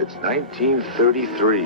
It's 1933.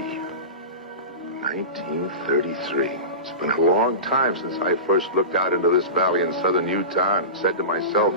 1933. It's been a long time since I first looked out into this valley in southern Utah and said to myself,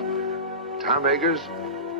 Tom Eggers,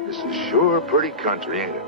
this is sure a pretty country, ain't it?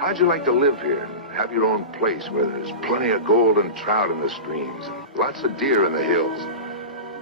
How'd you like to live here and have your own place where there's plenty of gold and trout in the streams and lots of deer in the hills?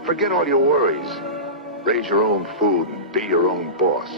Forget all your worries. Raise your own food and be your own boss.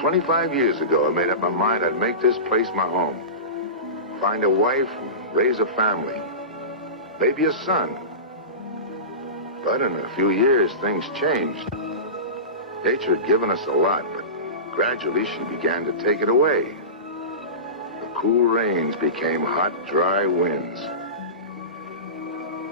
25 years ago, I made up my mind I'd make this place my home. Find a wife and raise a family. Maybe a son. But in a few years, things changed. Nature had given us a lot, but gradually she began to take it away. The cool rains became hot, dry winds.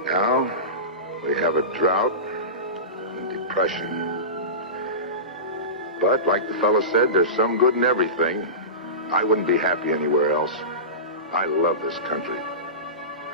Now, we have a drought and depression. But, like the fellow said, there's some good in everything. I wouldn't be happy anywhere else. I love this country.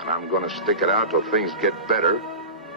And I'm gonna stick it out till things get better,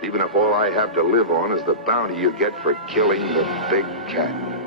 even if all I have to live on is the bounty you get for killing the big cat.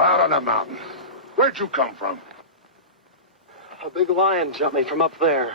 Out on the mountain. Where'd you come from? A big lion jumped me from up there.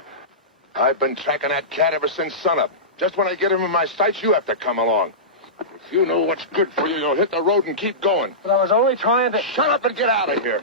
I've been tracking that cat ever since sunup. Just when I get him in my sights, you have to come along. If you know what's good for you, you'll hit the road and keep going. But I was only trying to... Shut up and get out of here.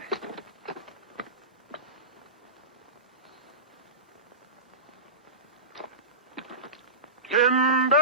Kimber!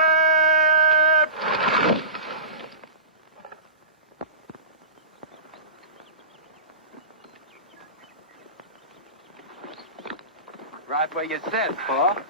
Right where you said, Pa.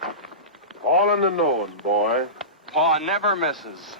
All in the knowing, boy. Pa never misses.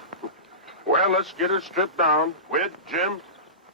Well, let's get her stripped down. Whit, Jim,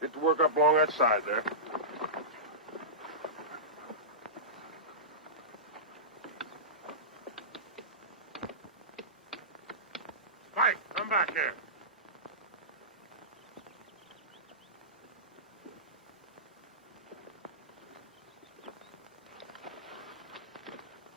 get to work up along that side there. Spike, come back here.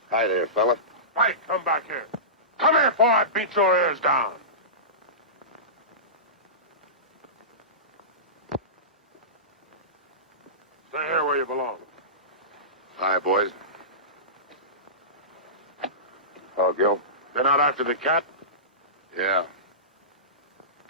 Hi there, fella. Spike, come back here. Come here before I beat your ears down. Stay here where you belong. Hi, boys. Oh, Gil? Been out after the cat? Yeah.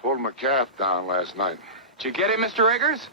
Pulled my calf down last night. Did you get him, Mr. Eggers?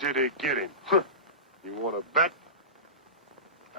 Did he get him? You want to bet?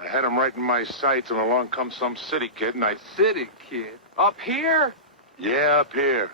I had him right in my sights, and along comes some city kid, and I... City kid. Up here? Yeah, up here.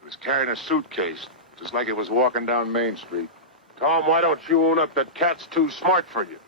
He was carrying a suitcase, just like it was walking down Main Street. Tom, why don't you own up that cat's too smart for you?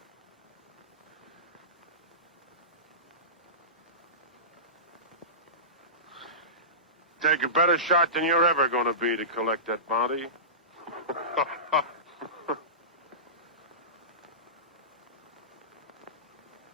Take a better shot than you're ever going to be to collect that bounty.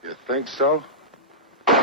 You think so? You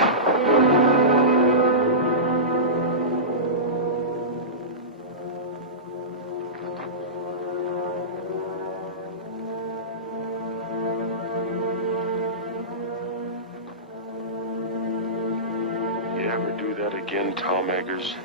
ever do that again, Tom Eggers,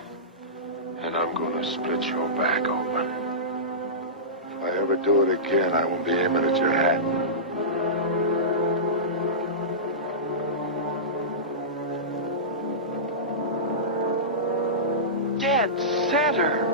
and I'm gonna split your back open. If I ever do it again, I won't be aiming at your hat. Dead center.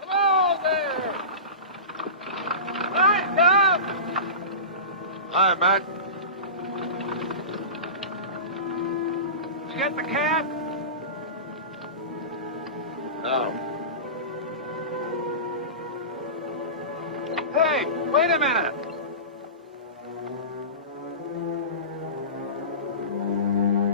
Hello there! Hi, Tom! Hi, Matt. Did you get the cat? No. Hey, wait a minute!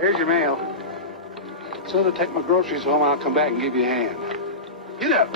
Here's your mail. So to take my groceries home, I'll come back and give you a hand. Get up.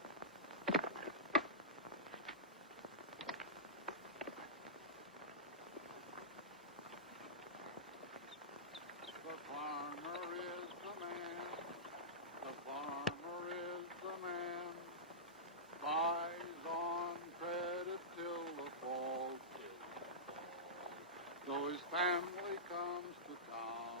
Family comes to town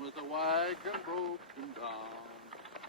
with a wagon broken down.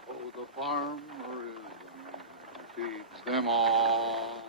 Oh, the farmer is the man who feeds them all.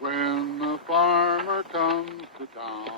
When the farmer comes to town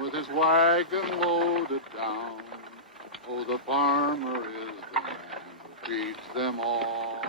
with his wagon loaded down, oh, the farmer is the man who feeds them all.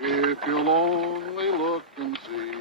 If you'll only look and see,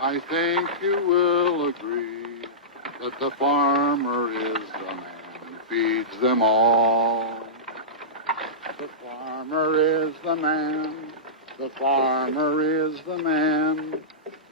I think you will agree that the farmer is the man who feeds them all. The farmer is the man, the farmer is the man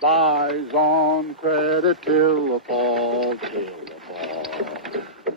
buys on credit till the fall, till the fall.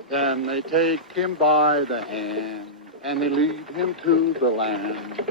Then they take him by the hand, and they lead him to the land.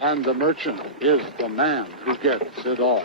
And the merchant is the man who gets it all.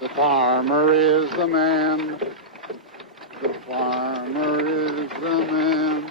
The farmer is the man. The farmer is the man.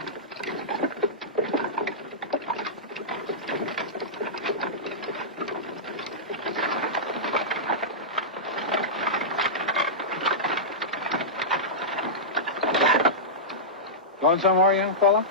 Going somewhere, young fella?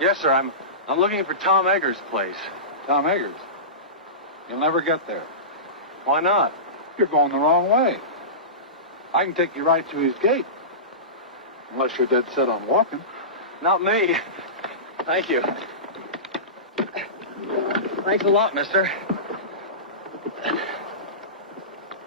Yes, sir. I'm looking for Tom Eggers' place. Tom Eggers. You'll never get there. Why not? You're going the wrong way. I can take you right to his gate. Unless you're dead set on walking. Not me. Thank you. Thanks a lot, mister.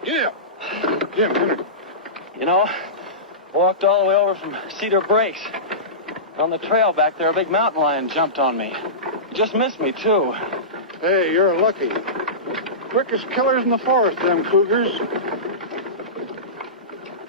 Jim, come here. You know, walked all the way over from Cedar Breaks. On the trail back there, a big mountain lion jumped on me. He just missed me, too. Hey, you're lucky. Quickest killers in the forest, them cougars.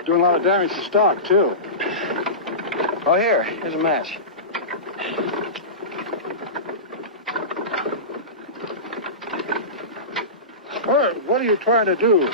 Doing a lot of damage to stock, too. Oh, here's a match. What are you trying to do?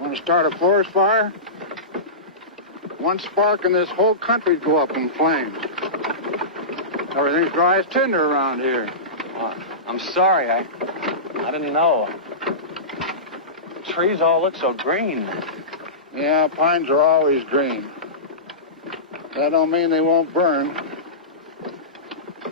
Want to start a forest fire? One spark and this whole country'd go up in flames. Everything's dry as tinder around here. Well, I'm sorry. I didn't know. The trees all look so green. Yeah, pines are always green. That don't mean they won't burn.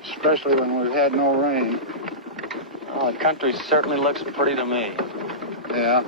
Especially when we've had no rain. Oh, the country certainly looks pretty to me. Yeah.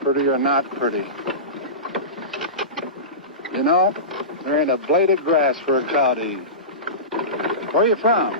Pretty or not pretty. You know, there ain't a blade of grass for a cow to eat. Where are you from?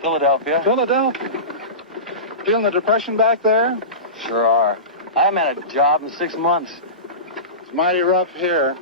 Philadelphia. Philadelphia. Feeling the depression back there? Sure are. I haven't had a job in 6 months. It's mighty rough here.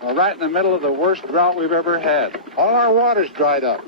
We're right in the middle of the worst drought we've ever had. All our water's dried up.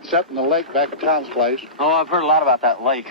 Except in the lake back at Tom's place. Oh, I've heard a lot about that lake.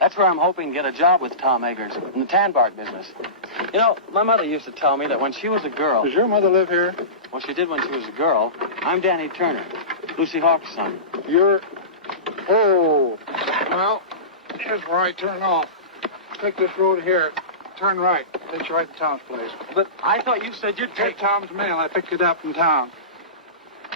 That's where I'm hoping to get a job with Tom Eggers in the tan bark business. You know, my mother used to tell me that when she was a girl... Does your mother live here? Well, she did when she was a girl. I'm Danny Turner, Lucy Hawk's son. You're... Oh. Well, here's where I turn off. Take this road here. Turn right. Takes you right to Tom's place. But I thought you said you'd Take take... Tom's mail. I picked it up in town.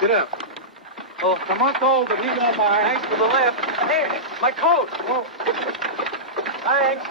Get up. Oh, I'm not old, but he got mine. thanks for the lift. Hey, my coat. Oh. Thanks.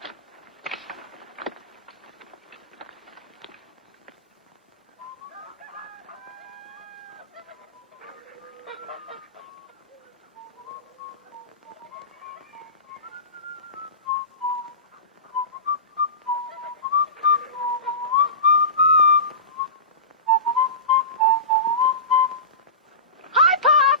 Hi, Pop!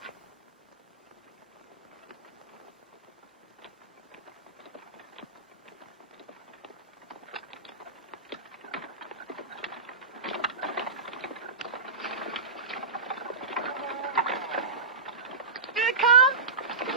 Did it come?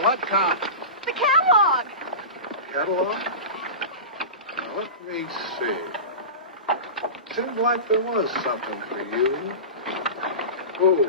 What come? The catalog. Catalog? Now, let me see. Seemed like there was something for you. Oh.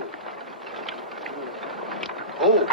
Oh,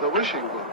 the wishing book.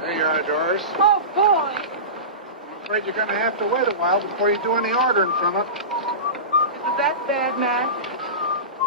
There you are, Doris. Oh, boy. I'm afraid you're going to have to wait a while before you do any ordering from it. Is it that bad, Matt?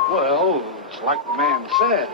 Well, it's like the man said.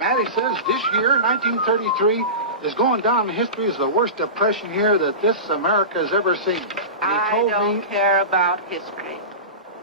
Matty says this year, 1933, is going down in history as the worst depression year that this America has ever seen. And I he told don't me... care about history.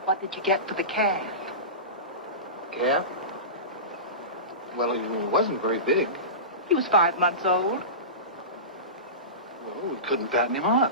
What did you get for the calf? Calf? Well, he wasn't very big. He was 5 months old. Well, we couldn't fatten him up.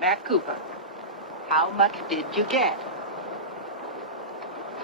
Matt Cooper, how much did you get?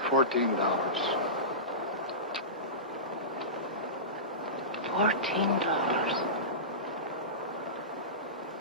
$14. $14.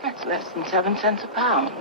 That's less than 7 cents a pound.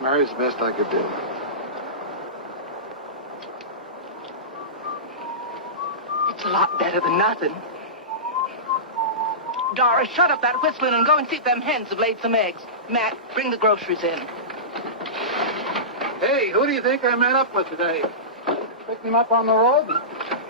Mary's the best I could do. a lot better than nothing. Doris, shut up that whistling and go and see if them hens have laid some eggs. Matt, bring the groceries in. Hey, who do you think I met up with today? Picked him up on the road and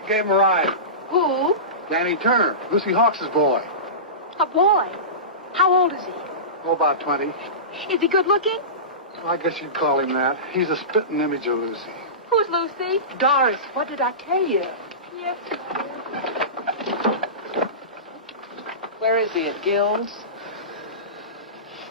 gave him a ride. Who? Danny Turner, Lucy Hawks' boy. A boy. How old is he? Oh, about 20. Is he good looking? Well, I guess you'd call him that. He's a spitting image of Lucy. Who's Lucy? Doris, what did I tell you? Yes. Where is he, at Gill's?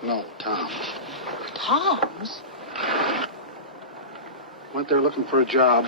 No, Tom. Tom's? Went there looking for a job.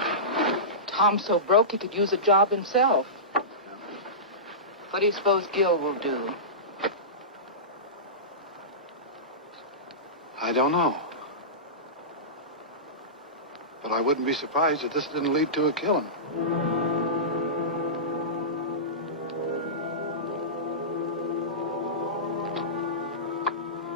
Tom's so broke he could use a job himself. What do you suppose Gill will do? I don't know. But I wouldn't be surprised if this didn't lead to a killing.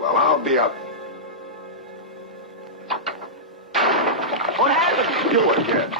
Well, I'll be up. What happened? You again.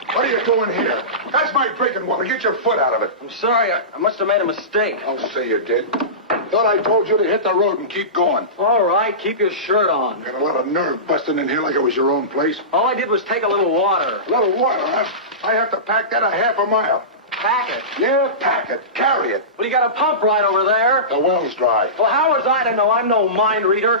What are you doing here? That's my drinking water. Get your foot out of it. I'm sorry. I must have made a mistake. I'll say you did. Thought I told you to hit the road and keep going. All right, keep your shirt on. Got a lot of nerve busting in here like it was your own place. All I did was take a little water. A little water, huh? I have to pack that a half a mile. Pack it. Yeah, pack it. Carry it. Well, you got a pump right over there. The well's dry. Well, how was I to know? I'm no mind reader.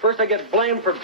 First I get blamed for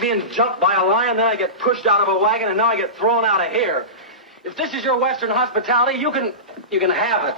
being jumped by a lion, then I get pushed out of a wagon, and now I get thrown out of here. If this is your Western hospitality, you can have it.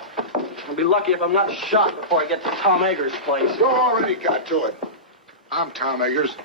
I'll be lucky if I'm not shot before I get to Tom Eggers' place. You already got to it. I'm Tom Eggers.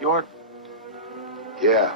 You're... Yeah.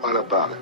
What about it?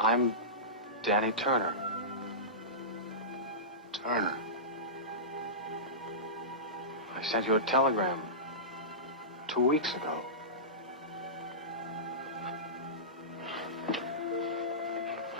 I'm Danny Turner. Turner. I sent you a telegram 2 weeks ago.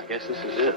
I guess this is it.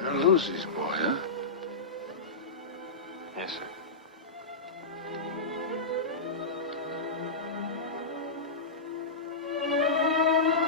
You're Lucy's boy, huh? Yes, sir.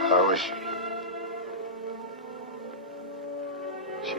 How is she? She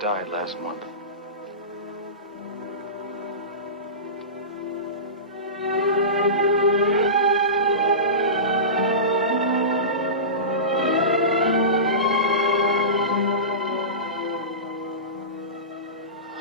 died last month.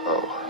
Oh.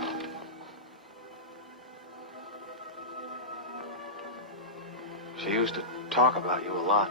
She used to talk about you a lot.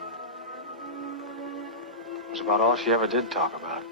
It was about all she ever did talk about.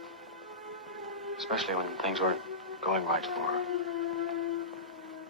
Especially when things weren't going right for her.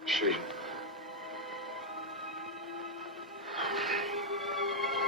She.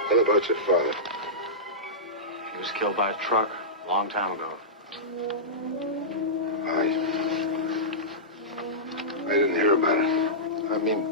What about your father? He was killed by a truck a long time ago. I didn't hear about it. I mean,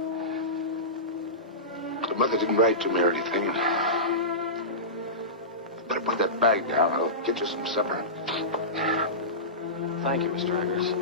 the mother didn't write to me or anything. Better put that bag down. I'll get you some supper. Thank you, Mr. Eggers.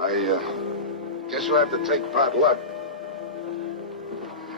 I guess you'll have to take pot luck.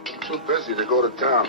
I'm too busy to go to town.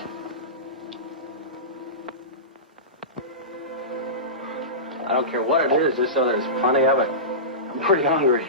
I don't care what it is, just so there's plenty of it. I'm pretty hungry.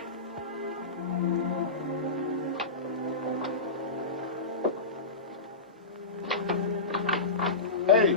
Hey,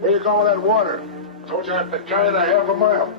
where you going with that water? Told you I have to carry that half a mile.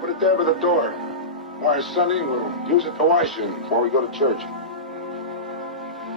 Put it there by the door. Tomorrow's Sunday, we'll use it to wash in before we go to church.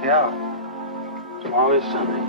Yeah. Tomorrow is Sunday.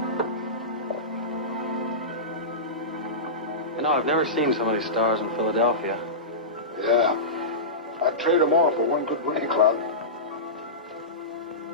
You know, I've never seen so many stars in Philadelphia. Yeah. I'd trade them all for one good rain cloud.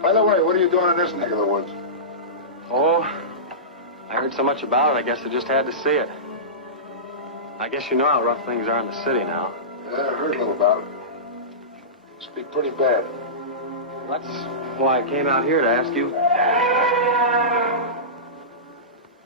By the way, what are you doing in this neck of the woods? Oh, I heard so much about it, I guess I just had to see it. I guess you know how rough things are in the city now. Yeah, I heard a little about it. Must be pretty bad. That's why I came out here to ask you.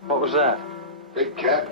What was that? Big cat?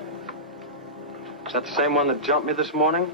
Is that the same one that jumped me this morning?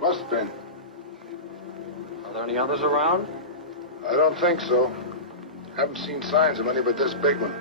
Must have been. Are there any others around? I don't think so. Haven't seen signs of any but this big one.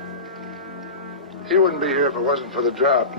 He wouldn't be here if it wasn't for the drought.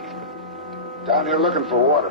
Down here looking for water.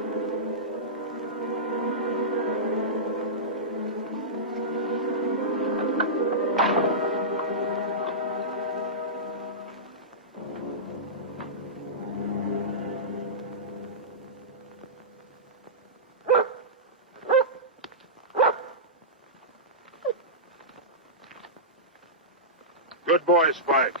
Good boy, Spike.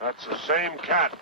That's the same cat.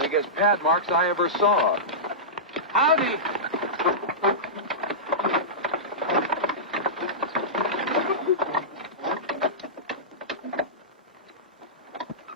Biggest pad marks I ever saw. Howdy.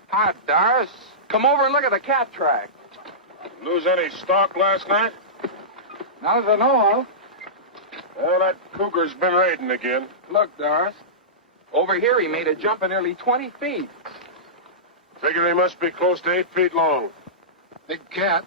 Hi, Doris. Come over and look at the cat track. Lose any stock last night? Not as I know of. Well, that cougar's been raiding again. Look, Doris. Over here, he made a jump of nearly 20 feet. Figure he must be close to 8 feet long. Big cat.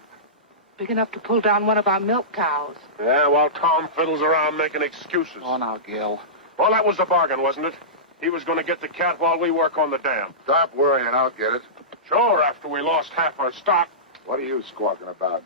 Big enough to pull down one of our milk cows. Yeah, while Tom fiddles around making excuses. Oh, now, Gil. Well, that was the bargain, wasn't it? He was going to get the cat while we work on the dam. Stop worrying, I'll get it. Sure, after we lost half our stock. What are you squawking about?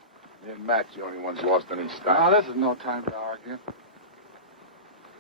Me and Matt's the only ones lost any Now, stock. this is no time to argue.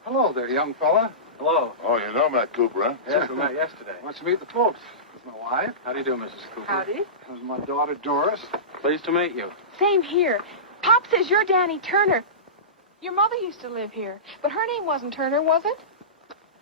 Hello there, young fella. Hello. Oh, you know Matt Cooper, huh? Yes, we met yesterday. Why don't you meet the folks? This is my wife. How do you do, Mrs. Cooper? Howdy. This is my daughter, Doris. Pleased to meet you. Same here. Pop says you're Danny Turner. Your mother used to live here, but her name wasn't Turner, was it?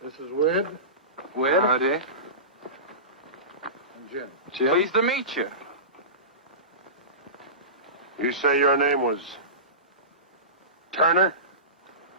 This is Wid Wid? Howdy. and Jim. Jim? Pleased to meet you. You say your name was Turner?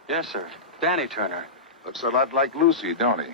Yes, sir. Danny Turner. Looks a lot like Lucy, don't he?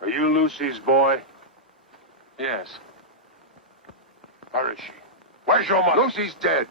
Are you Lucy's boy? Yes. Where is she? Where's your mother? Lucy's dead.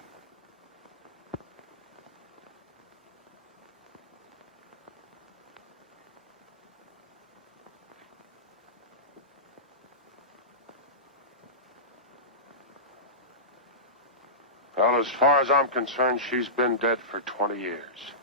Well, as far as I'm concerned, she's been dead for 20 years.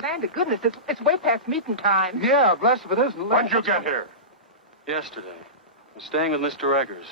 Land of goodness, it's way past meeting time. Yeah, bless if it isn't. When'd you get here? Yesterday. I'm staying with Mr. Eggers.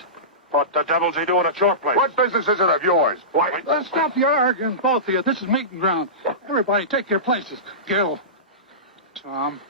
What the devil's he doing at your place? What business is it of yours? Why? Let's stop your arguing, both of you. This is meeting ground. Everybody take your places. Gil. Tom.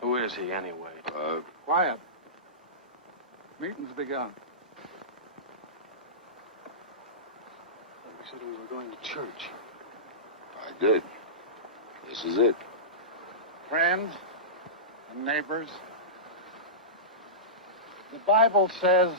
Who is he, anyway? Quiet. Meeting's begun. We said we were going to church. I did. This is it. Friends and neighbors, the Bible says,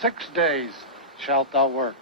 6 days shalt thou work,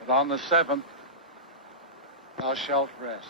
but on the 7th thou shalt rest.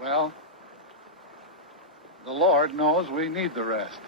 Well, the Lord knows we need the rest.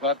But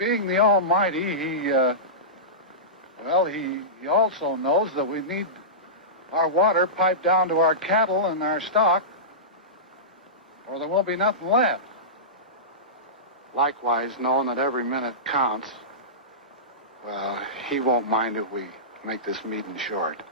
being the Almighty, He also knows that we need our water piped down to our cattle and our stock or there won't be nothing left. Likewise, knowing that every minute counts, well, he won't mind if we make this meeting short.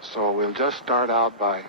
So we'll just start out by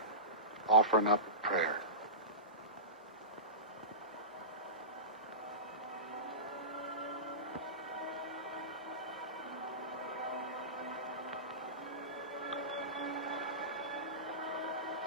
offering up a prayer.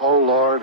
Oh, Lord,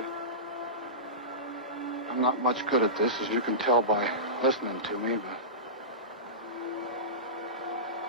I'm not much good at this, as you can tell by listening to me, but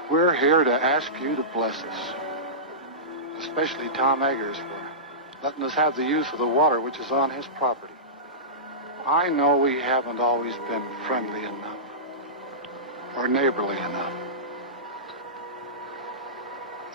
we're here to ask you to bless us, especially Tom Eggers for letting us have the use of the water which is on his property. I know we haven't always been friendly enough or neighborly enough.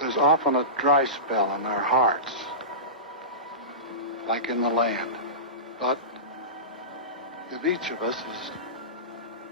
There's often a dry spell in our hearts, like in the land. But if each of us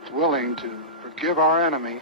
is willing to forgive our enemy,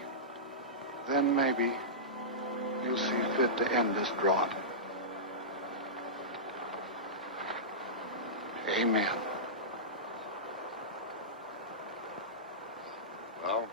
then maybe you'll see fit to end this drought. Amen. Well,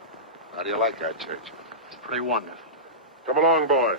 how do you like our church? It's pretty wonderful. Come along, boy.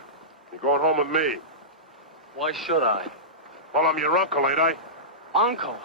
You're going home with me. Why should I? Well, I'm your uncle, ain't I? Uncle?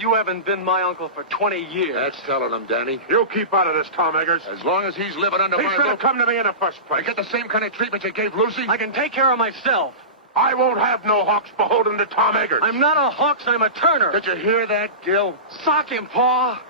You haven't been my uncle for 20 years. That's telling him, Danny. You keep out of this, Tom Eggers. As long as he's living under He my should have roof, come to me in the first I place. get the same kind of treatment you gave Lucy. I can take care of myself. I won't have no hawks beholden to Tom Eggers. I'm not a Hawks, I'm a Turner. Did you hear that, Gil? Sock him, Pa.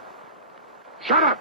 Shut up!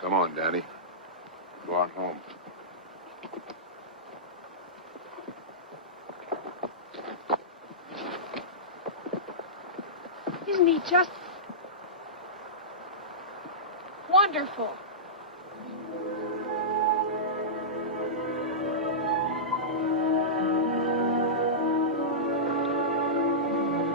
Come on, Danny. Go on home. Isn't he just wonderful?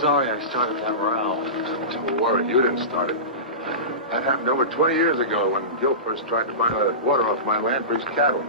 Sorry I started that row. Don't worry, you didn't start it. That happened over 20 years ago when Gil first tried to buy the water off my land for his cattle.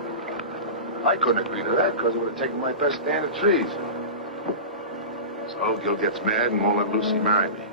I couldn't agree to that because it would have taken my best stand of trees. So Gil gets mad and won't let Lucy marry me.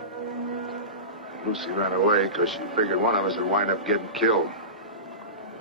Lucy ran away because she figured one of us would wind up getting killed.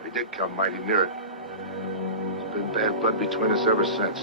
We did come mighty near it. There's been bad blood between us ever since.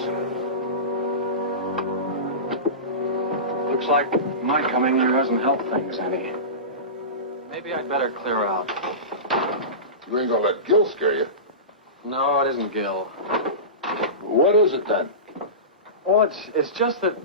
Looks like my coming here hasn't helped things any. Maybe I'd better clear out. You ain't gonna let Gil scare you. No, it isn't Gil. What is it then? Oh, it's just that,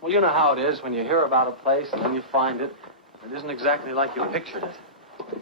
well, you know how it is when you hear about a place and then you find it. It isn't exactly like you pictured it.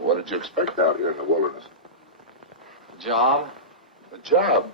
What did you expect out here in the wilderness? A job? A job?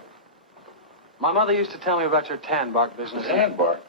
My mother used to tell me about your tan bark business. Tan bark?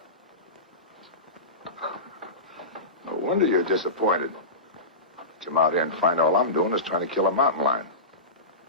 No wonder you're disappointed. Come out here and find all I'm doing is trying to kill a mountain lion.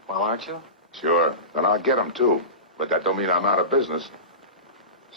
Well, aren't you? Sure. And I'll get him, too. But that don't mean I'm out of business.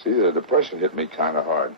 See, the depression hit me kind of hard.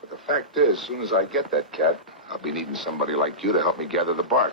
But the fact is, as soon as I get that cat, I'll be needing somebody like you to help me gather the bark.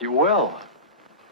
You will?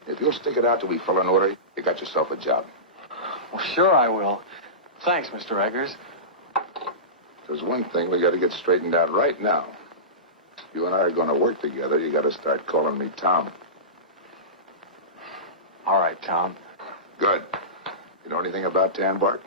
If you'll stick it out till we fill an order, you got yourself a job. Well, sure I will. Thanks, Mr. Eggers. There's one thing we got to get straightened out right now. If you and I are going to work together, you got to start calling me Tom. All right, Tom. Good. You know anything about tan bark?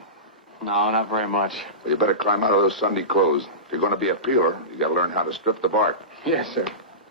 No, not very much. Well, you better climb out of those Sunday clothes. If you're going to be a peeler, you got to learn how to strip the bark. Yes, sir.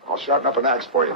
I'll sharpen up an axe for you.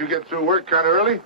you get through work kind of early?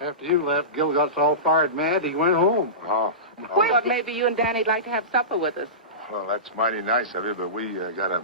After you left, Gil got so fired mad he went home. Oh. I thought maybe you and Danny'd like to have supper with us. Well, that's mighty nice of you, but we got a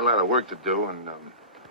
lot of work to do, and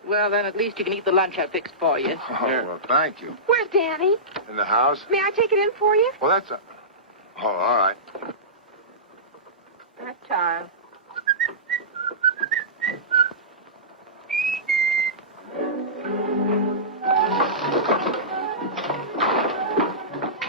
Well, then at least you can eat the lunch I fixed for you. well, thank you. Where's Danny? In the house? May I take it in for you? Well, that's oh, all right. That time.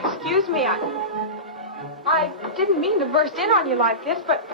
Excuse me, I didn't mean to burst in on you like this, but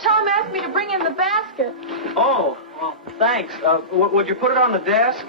Tom asked me to bring in the basket. Oh, well, thanks. Would you put it on the desk?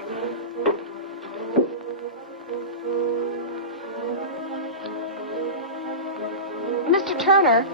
Mr. Turner,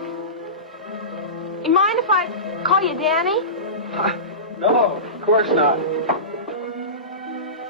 you mind if I call you Danny? No, of course not.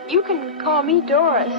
You can call me Doris.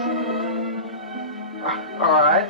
All right.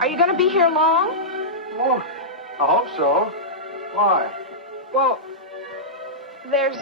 Are you going to be here long? Oh, I hope so. Why? Well, there's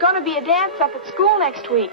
going to be a dance up at school next week.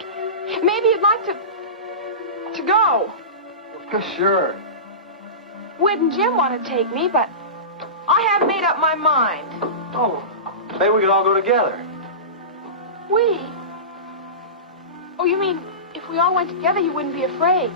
Maybe you'd like to go. Sure. Whit and Jim want to take me, but I haven't made up my mind. Oh, maybe we could all go together. We? Oh, you mean if we all went together, you wouldn't be afraid?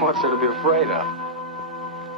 What's there to be afraid of?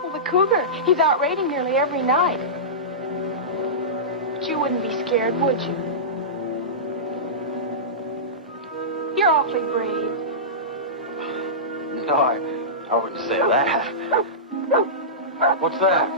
Well, the cougar, he's out raiding nearly every night. But you wouldn't be scared, would you? You're awfully brave. No, I wouldn't say that. What's that?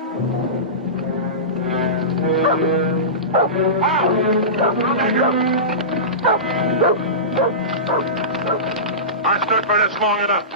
I stood for this long enough.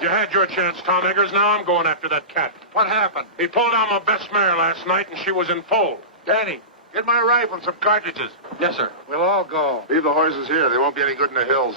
You had your chance, Tom Eggers. Now I'm going after that cat. What happened? He pulled down my best mare last night, and she was in foal. Danny, get my rifle and some cartridges. Yes, sir. We'll all go. Leave the horses here. They won't be any good in the hills.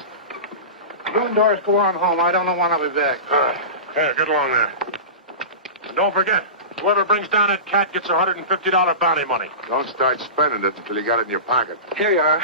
You and Doris go on home. I don't know when I'll be back. Here, get along there. And don't forget, whoever brings down that cat gets a $150 bounty money. Don't start spending it until you got it in your pocket. Here you are.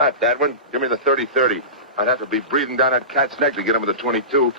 Not that one. Give me the 30-30. I'd have to be breathing down that cat's neck to get him with a 22.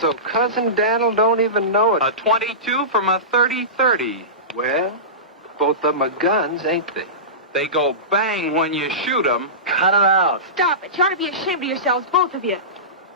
So Cousin Daniel don't even know it. A 22 from a 30-30. Well, both of them are guns, ain't they? They go bang when you shoot them. Cut it out. Stop it. You ought to be ashamed of yourselves, both of you.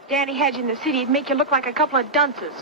Danny had you in the city. It'd make you look like a couple of dunces.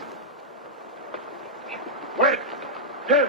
Wait! Jim!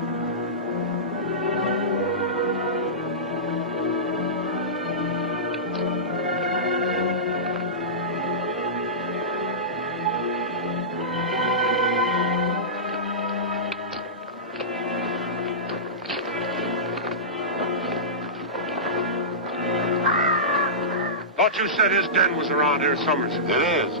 Thought you said his den was around here, Summers. It is.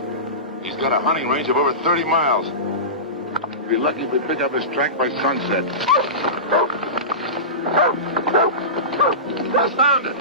He's got a hunting range of over 30 miles. We'll be lucky if we pick up his track by sunset. Found it.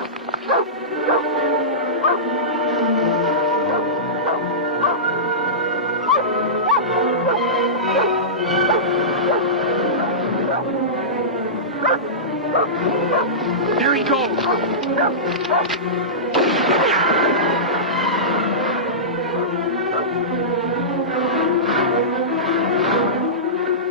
Here he goes.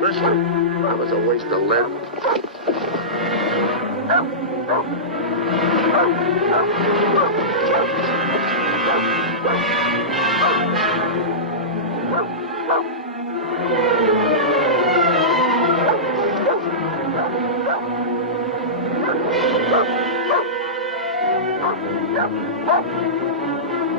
Listen, that was a waste of lead.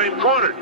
got him cornered.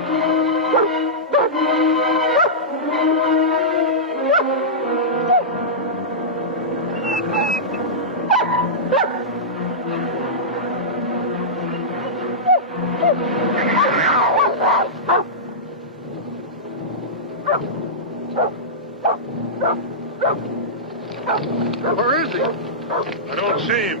Where is he? I don't see him.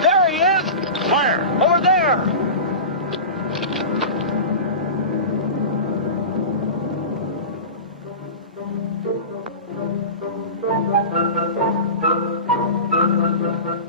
There he is! Where? Over there!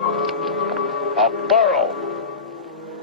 A burro.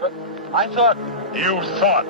But I thought... You thought.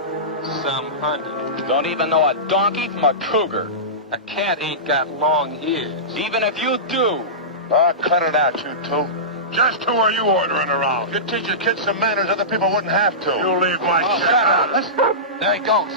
Some hunting. Don't even know a donkey from a cougar. A cat ain't got long ears. Even if you do. Ah, cut it out, you two. Just who are you ordering around? You teach your kids some manners other people wouldn't have to. You leave my shit out. There he goes.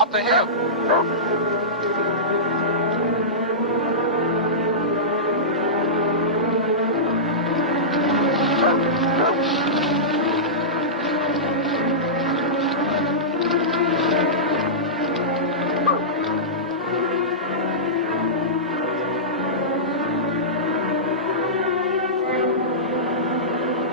Up the hill.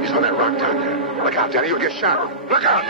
He's on that rock down there. Look out, Danny, you'll get shot. Look out!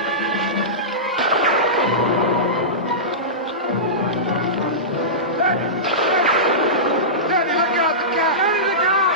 Danny, look out! The cat! Danny, look out!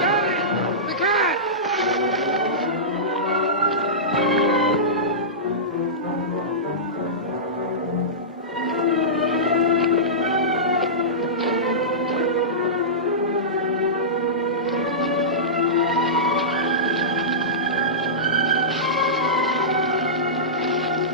Danny! The cat!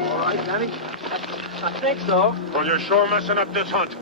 All right, Danny. I think so. Well, you're sure messing up this hunt.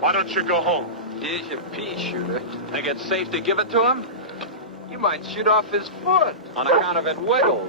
Why don't you go home? Here's your pea shooter. Think it's safe to give it to him? You might shoot off his foot on account of it wiggles.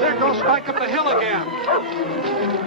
There goes Spike up the hill again.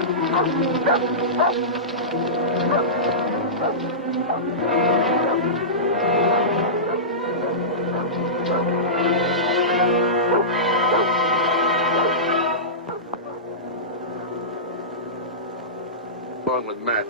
Along with Matt.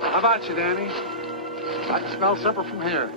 How about you, Danny? I can smell supper from here.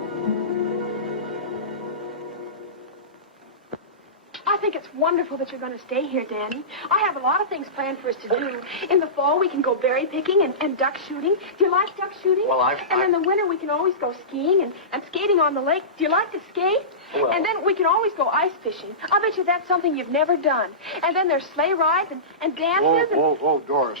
I think it's wonderful that you're going to stay here, Danny. I have a lot of things planned for us to do. In the fall, we can go berry picking and duck shooting. Do you like duck shooting? Well, And in the winter, we can always go skiing and skating on the lake. Do you like to skate? Well- And then we can always go ice fishing. I'll bet you that's something you've never done. And then there's sleigh rides and dances. Whoa, Doris.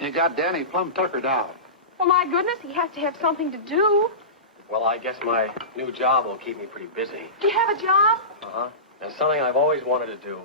You got Danny plumb tuckered out. Well, my goodness, he has to have something to do. Well, I guess my new job will keep me pretty busy. Do you have a job? Uh-huh. It's something I've always wanted to do.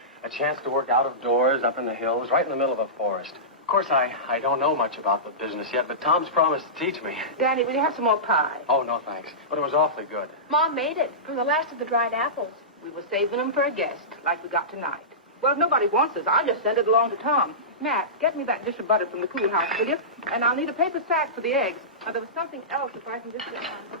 A chance to work out of doors, up in the hills, right in the middle of a forest. Of course, I don't know much about the business yet, but Tom's promised to teach me. Danny, will you have some more pie? Oh, no, thanks. But it was awfully good. Mom made it from the last of the dried apples. We were saving them for a guest, like we got tonight. Well, if nobody wants us, I'll just send it along to Tom. Matt, get me that dish of butter from the cool house, will you? And I'll need a paper sack for the eggs. Now, there was something else if I can just get one.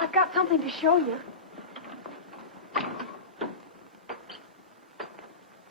I've got something to show you.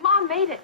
Mom made it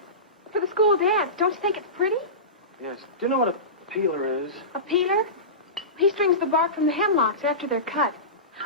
for the school dance. Don't you think it's pretty? Yes. Do you know what a peeler is? A peeler? He strings the bark from the hemlocks after they're cut.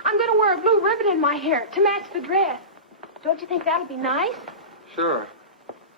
I'm going to wear a blue ribbon in my hair to match the dress. Don't you think that'll be nice? Sure.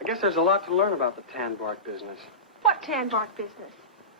I guess there's a lot to learn about the tan bark business. What tan bark business?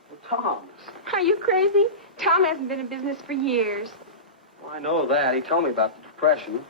Well, Tom's. Are you crazy? Tom hasn't been in business for years. Well, I know that. He told me about the Depression.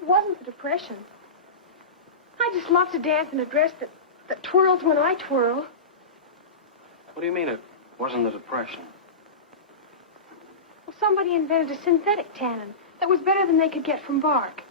It wasn't the Depression. I just love to dance in a dress that twirls when I twirl. What do you mean it wasn't the Depression? Well, somebody invented a synthetic tannin that was better than they could get from bark.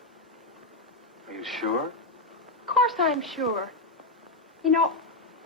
Are you sure? Of course I'm sure. You know,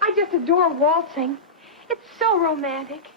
I just adore waltzing. It's so romantic.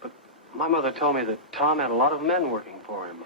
But my mother told me that Tom had a lot of men working for him.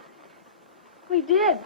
We did,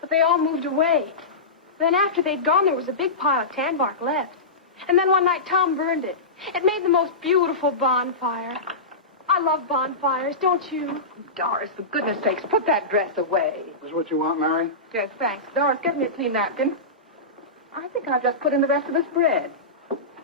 but they all moved away. Then after they'd gone, there was a big pile of tan bark left. And then one night, Tom burned it. It made the most beautiful bonfire. I love bonfires, don't you? Doris, for goodness sakes, put that dress away. Is what you want, Mary? Yes, thanks. Doris, get me a clean napkin. I think I've just put in the rest of this bread.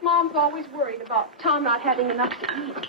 Mom's always worried about Tom not having enough to eat.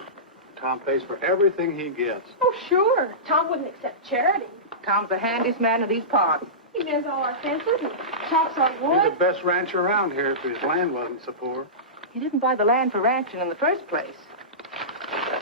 Tom pays for everything he gets. Oh, sure. Tom wouldn't accept charity. Tom's the handiest man in these parts. He mends all our fences and chops our He's wood. the best rancher around here if his land wasn't so poor. He didn't buy the land for ranching in the first place.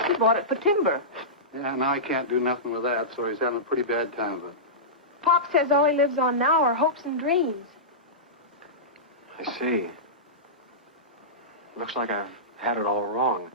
He bought it for timber. Yeah, now he can't do nothing with that, so he's having a pretty bad time of it. Pop says all he lives on now are hopes and dreams. I see. Looks like I've had it all wrong.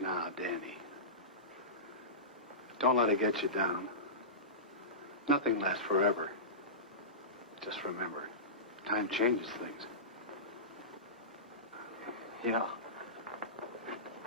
Now, Danny, don't let it get you down. Nothing lasts forever. Just remember, time changes things. Yeah.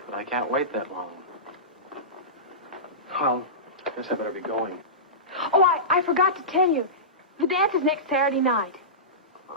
But I can't wait that long. Well, I guess I better be going. Oh, I forgot to tell you. The dance is next Saturday night.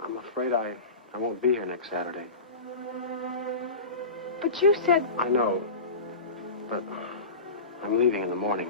I'm afraid I won't be here next Saturday. But you said... I know. But I'm leaving in the morning.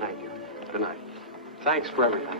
Thank you. Good night. Thanks for everything.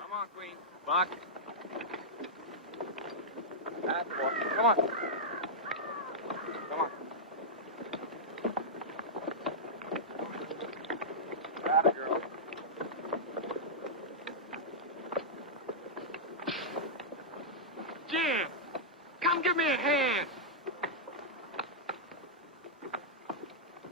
Come on, Queen. Buck. That's boy. Come on. Come on. Grab it, girl. Jim, come give me a hand.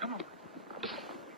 Come on.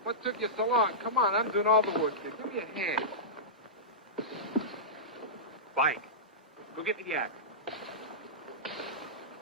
What took you so long? Come on, I'm doing all the work here. Give me a hand. Spike, go get me the axe.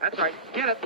That's right. Get it.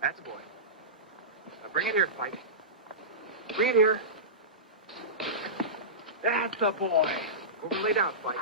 That's a boy. Now bring it here, Spike. Bring it here. That's a boy. Go over and lay down, Spike.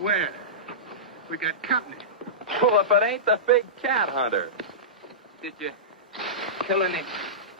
Where? We got company. Well, if it ain't the big cat hunter. Did you kill any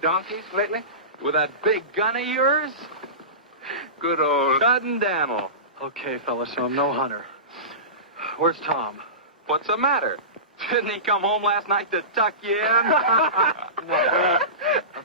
donkeys lately? With that big gun of yours? Good old Cousin Daniel. Okay, fellas, so I'm no hunter. Where's Tom? What's the matter? Didn't he come home last night to tuck you in? No. I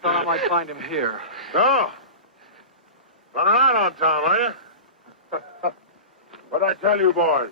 thought I might find him here. So, running around on Tom, are you? What'd I tell you, boys?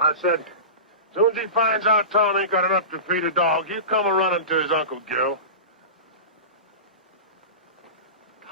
I said, as soon as he finds out Tom ain't got enough to feed a dog, he'll come a-running to his Uncle Gil.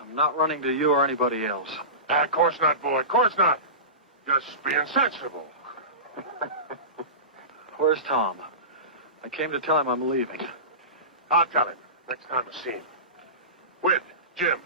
I'm not running to you or anybody else. Of course not, boy. Of course not. Just being sensible. Where's Tom? I came to tell him I'm leaving. I'll tell him next time I see him. Whit, Jim,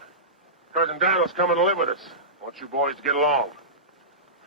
Cousin Daniel's coming to live with us. I want you boys to get along.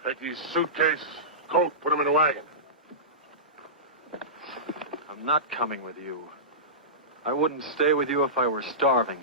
Take his suitcase, coat, put him in the wagon. I'm not coming with you. I wouldn't stay with you if I were starving.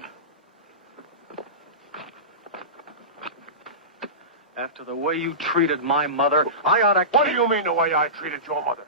After the way you treated my mother, I ought to... What do you mean the way I treated your mother?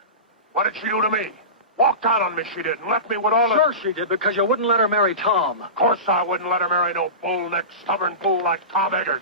What did she do to me? Walked out on me, she did, and left me with all the... Sure she did, because you wouldn't let her marry Tom. Of course I wouldn't let her marry no bull-necked, stubborn fool like Tom Eggers.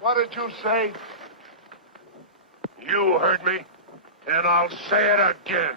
What did you say? You heard me, and I'll say it again.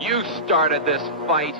You started this fight.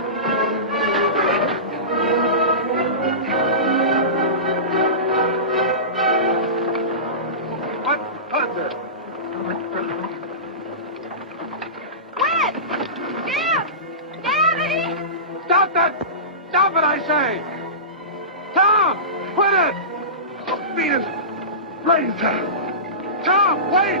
Tom, wait!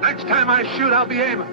Next time I shoot, I'll be aiming.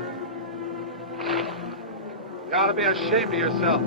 You ought to be ashamed of yourself.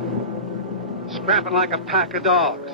Scrapping like a pack of dogs.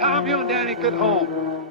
Tom, you and Danny get home.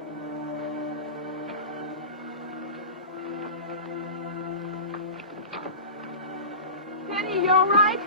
Danny, you all right?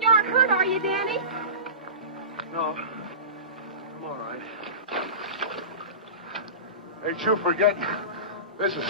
You aren't hurt, are you, Danny? No. I'm all right. Ain't you forgetting? This is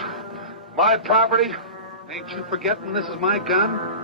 my property. Ain't you forgetting this is my gun?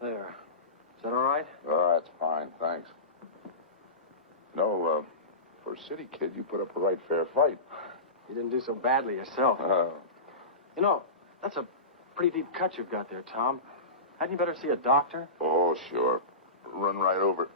There. Is that all right? Oh, that's fine, thanks. No, for a city kid, you put up a right fair fight. You didn't do so badly yourself. Oh. You know, that's a pretty deep cut you've got there, Tom. Hadn't you better see a doctor? Oh, sure. Run right over it.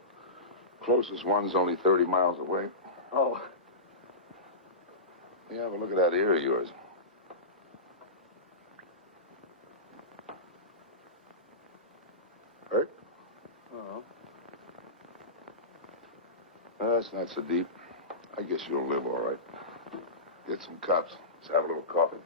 Closest one's only 30 miles away. Oh. Yeah, have a look at that ear of yours. Hurt? Oh. That's not so deep. I guess you'll live all right. Get some cups. Let's have a little coffee.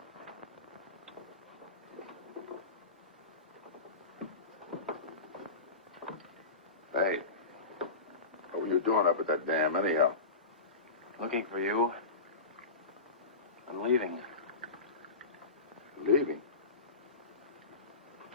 Hey, what were you doing up at that dam anyhow? Looking for you. I'm leaving. Leaving?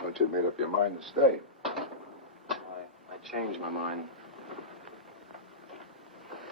Thought you'd made up your mind to stay. I changed my mind.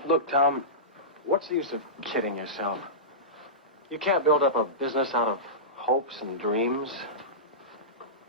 Look, Tom, what's the use of kidding yourself? You can't build up a business out of hopes and dreams.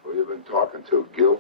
Who you been talking to, Gil?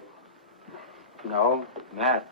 No, Matt.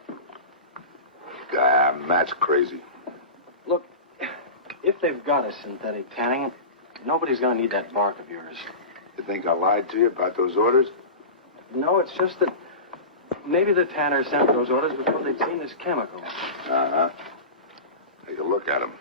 Matt's crazy. Look, if they've got a synthetic tanning, nobody's going to need that bark of yours. You think I lied to you about those orders? No, it's just that maybe the tanner sent those orders before they'd seen this chemical. Uh-huh. Take a look at them.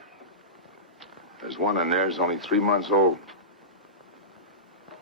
There's one in there who's only 3 months old.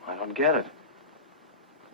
I don't get it.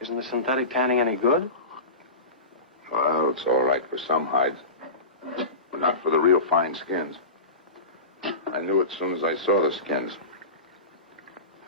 Isn't the synthetic tanning any good? Well, it's all right for some hides, but not for the real fine skins. I knew it as soon as I saw the skins.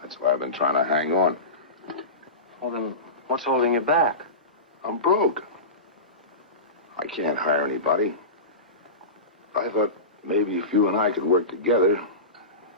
That's why I've been trying to hang on. Well, then, what's holding you back? I'm broke. I can't hire anybody. I thought maybe if you and I could work together,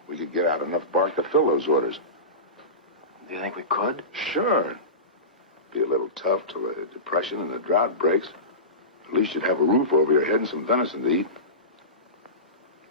we could get out enough bark to fill those orders. Do you think we could? Sure. Be a little tough till the depression and the drought breaks. At least you'd have a roof over your head and some venison to eat.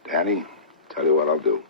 Danny, tell you what I'll do.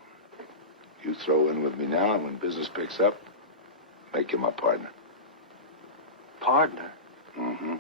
You throw in with me now, and when business picks up, make you my partner. Partner? Mm-hmm.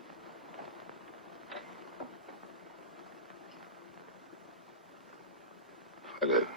If I'd have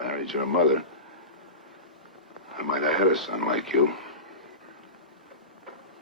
married your mother, I might have had a son like you.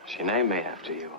She named me after you.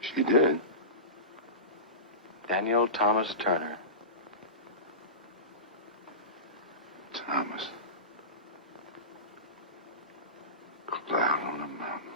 She did? Daniel Thomas Turner. Thomas. Cloud on a mountain.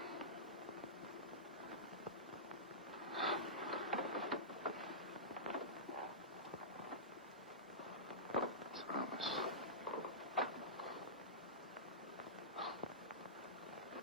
Thomas.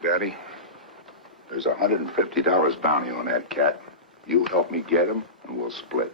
Daddy, there's $150 bounty on that cat. You help me get him, and we'll split.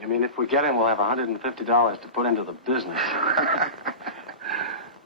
You mean if we get him, we'll have $150 to put into the business?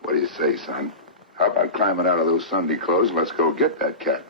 What do you say, son? How about climbing out of those Sunday clothes and let's go get that cat?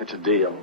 It's a deal.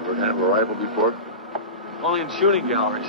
Ever had a rifle before? Only in shooting galleries.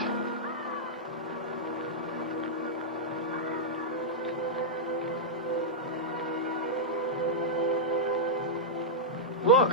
Look.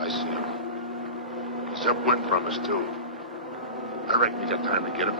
I see him. He's upwind from us, too. I reckon we got time to get him.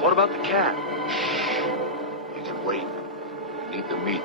What about the cat? He can wait. We need the meat.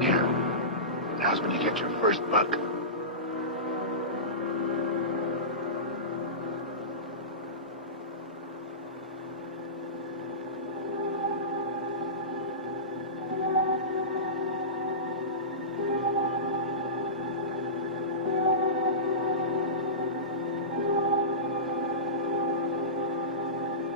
Here. Now's when you get your first buck.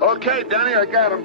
Okay, Danny, I got him.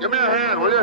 Give me a hand, will you?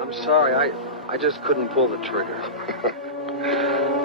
I'm sorry, I just couldn't pull the trigger.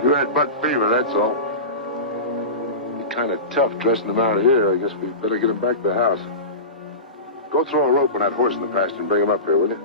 You had buck fever, that's all. You're kind of tough dressing him out of here. I guess we better get him back to the house. Go throw a rope on that horse in the pasture and bring him up here, will you?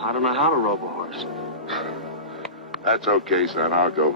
I don't know how to rope a horse. That's okay, son. I'll go.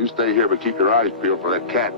You stay here, but keep your eyes peeled for that cat.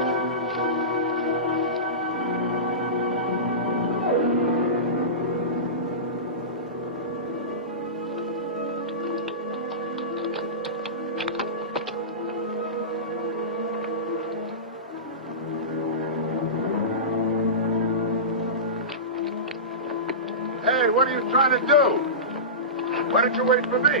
Hey, what are you trying to do? Why didn't you wait for me?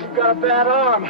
You've got a bad arm.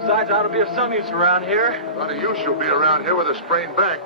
Besides, I ought to be of some use around here. None of you shall be around here with a sprained back.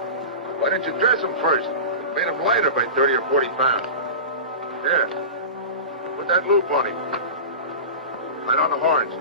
Why didn't you dress him first? Made him lighter by 30 or 40 pounds. Here. Put that loop on him. Right on the horns.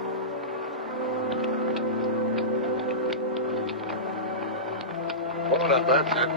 Pull it up, that's it.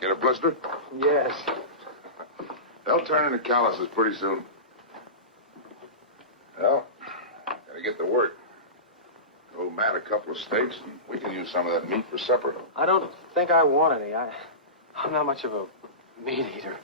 Get a blister? Yes. They'll turn into calluses pretty soon. Well, gotta get to work. Owe Matt a couple of steaks, and we can use some of that meat for supper. I don't think I want any. I'm not much of a meat eater.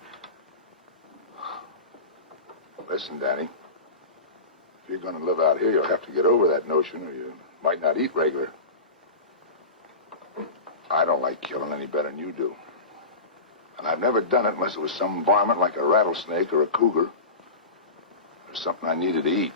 Listen, Danny. If you're going to live out here, you'll have to get over that notion, or you might not eat regular. I don't like killing any better than you do. And I've never done it unless it was some varmint like a rattlesnake or a cougar. Or something I needed to eat.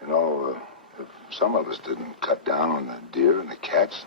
You know, if some of us didn't cut down on the deer and the cats,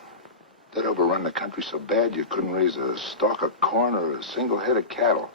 they'd overrun the country so bad you couldn't raise a stalk of corn or a single head of cattle.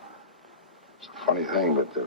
It's a funny thing, but the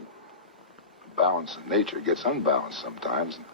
balance in nature gets unbalanced sometimes. And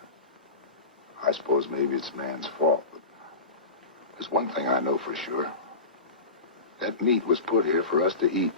I suppose maybe it's man's fault, but there's one thing I know for sure. That meat was put here for us to eat.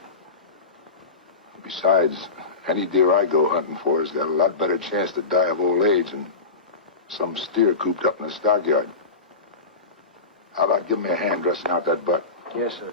Besides, any deer I go hunting for has got a lot better chance to die of old age than some steer cooped up in a stockyard. How about giving me a hand dressing out that butt? Yes, sir.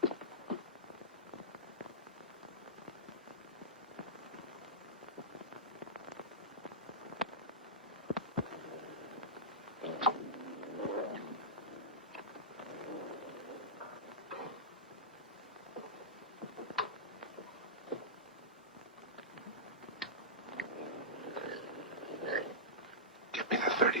Give me the 30-30.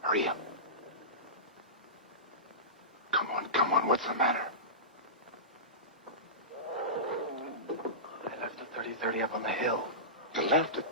Hurry up. Come on, what's the matter? I left the 30-30 up on the hill. You left it.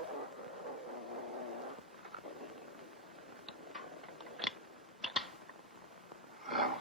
Well,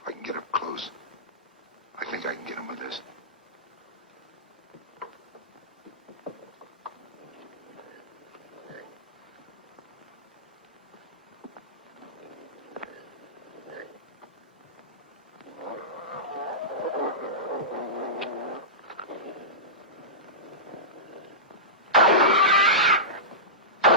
if I can get up close, I think I can get him with this.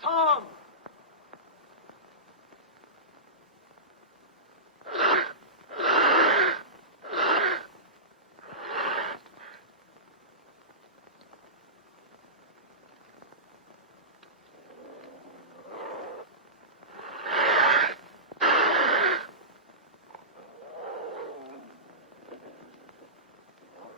Tom!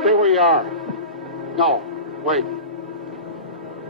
Stay where you are. No, wait.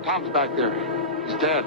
Tom's back there. He's dead.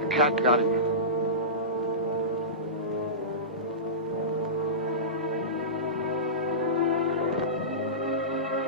The cat got him.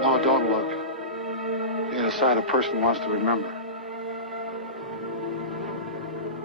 No, don't look. He ain't a sight a person wants to remember.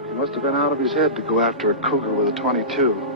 He must have been out of his head to go after a cougar with a .22.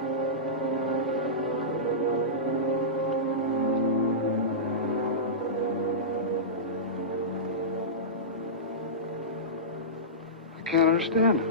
I can't understand it.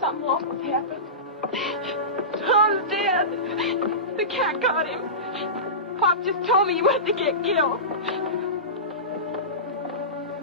Something awful's happened. Tom's dead. The cat got him. Pop just told me he went to get Gil.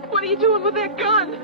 What are you doing with that gun?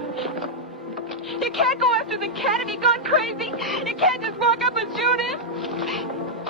You can't go after the cat. Have you gone crazy? You can't just walk up and shoot him.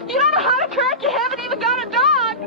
You don't know how to track. You haven't even got a dog.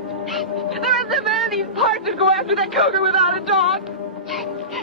There isn't a man in these parts who'd go after that cougar without a dog.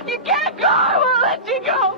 You can't go. I won't let you go.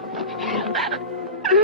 I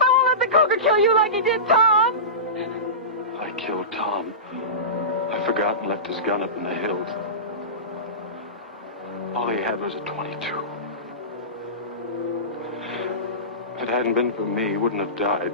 won't let the cougar kill you like he did Tom. I killed Tom. I forgot and left his gun up in the hills. All he had was a .22. If it hadn't been for me, he wouldn't have died.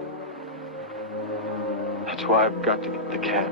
That's why I've got to get the cat.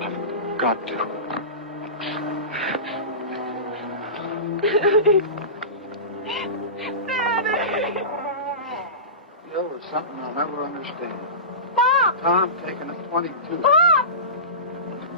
I've got to. Daddy! Gil, there's something I'll never understand. Pop! Tom taking a .22. Pop!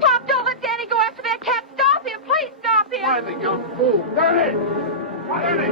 Pop, don't let Danny go after that cat. Stop him. Please stop him. Why, the young fool? Danny! Danny!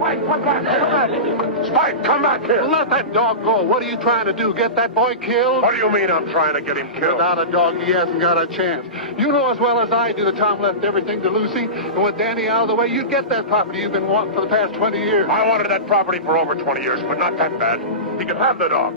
Spike, come back! Come back! Spike, come back here! Let that dog go. What are you trying to do? Get that boy killed? What do you mean I'm trying to get him killed? Without a dog, he hasn't got a chance. You know as well as I do that Tom left everything to Lucy, and with Danny out of the way, you'd get that property you've been wanting for the past 20 years. I wanted that property for over 20 years, but not that bad. He could have the dog.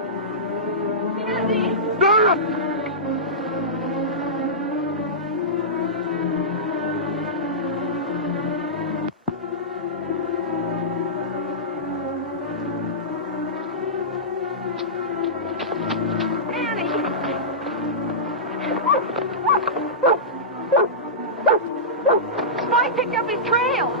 Spike picked up his trail.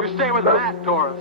You stay with Matt, Torres.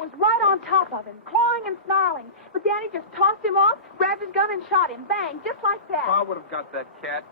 Was right on top of him, clawing and snarling. But Danny just tossed him off, grabbed his gun, and shot him. Bang, just like that. I would have got that cat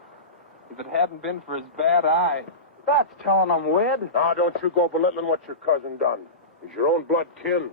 if it hadn't been for his bad eye. That's telling him, Wed. Now, don't you go belittling what your cousin done. He's your own blood kin.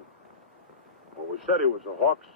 Always said he was a Hawks.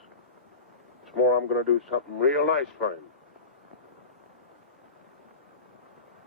It's more, I'm going to do something real nice for him.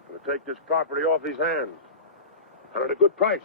I'm going to take this property off his hands. And at a good price.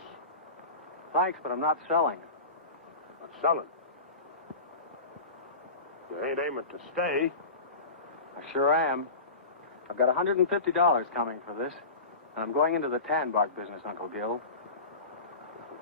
Thanks, but I'm not selling. Not selling. You ain't aiming to stay. I sure am. I've got $150 coming for this, and I'm going into the tan bark business, Uncle Gil.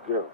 Gil.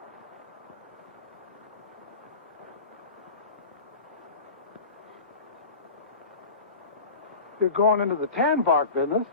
You're going into the tan bark business?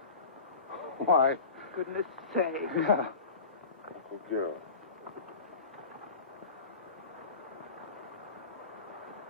Why? Goodness sake. Yeah. Uncle Gil.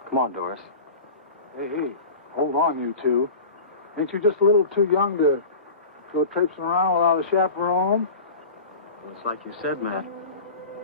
Come on, Doris. Hey, hold on, you two. Ain't you just a little too young to go traipsing around without a chaperone? Well, it's like you said, Matt.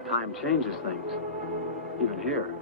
Time changes things. Even here.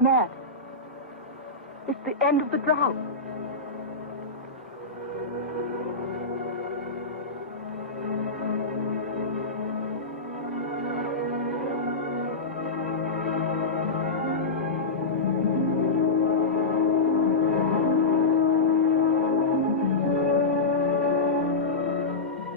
Matt, it's the end of the drought.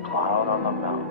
Cloud on the mountain.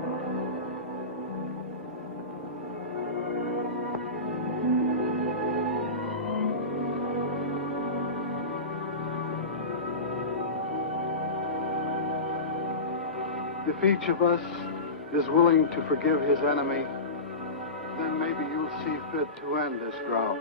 If each of us is willing to forgive his enemy, then maybe you'll see fit to end this drought.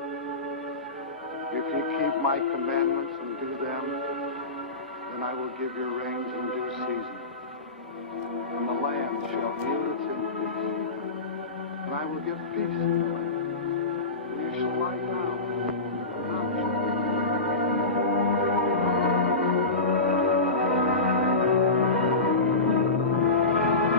If you keep my commandments and do them, then I will give you rains in due season, and the land shall yield its increase, and I will give peace.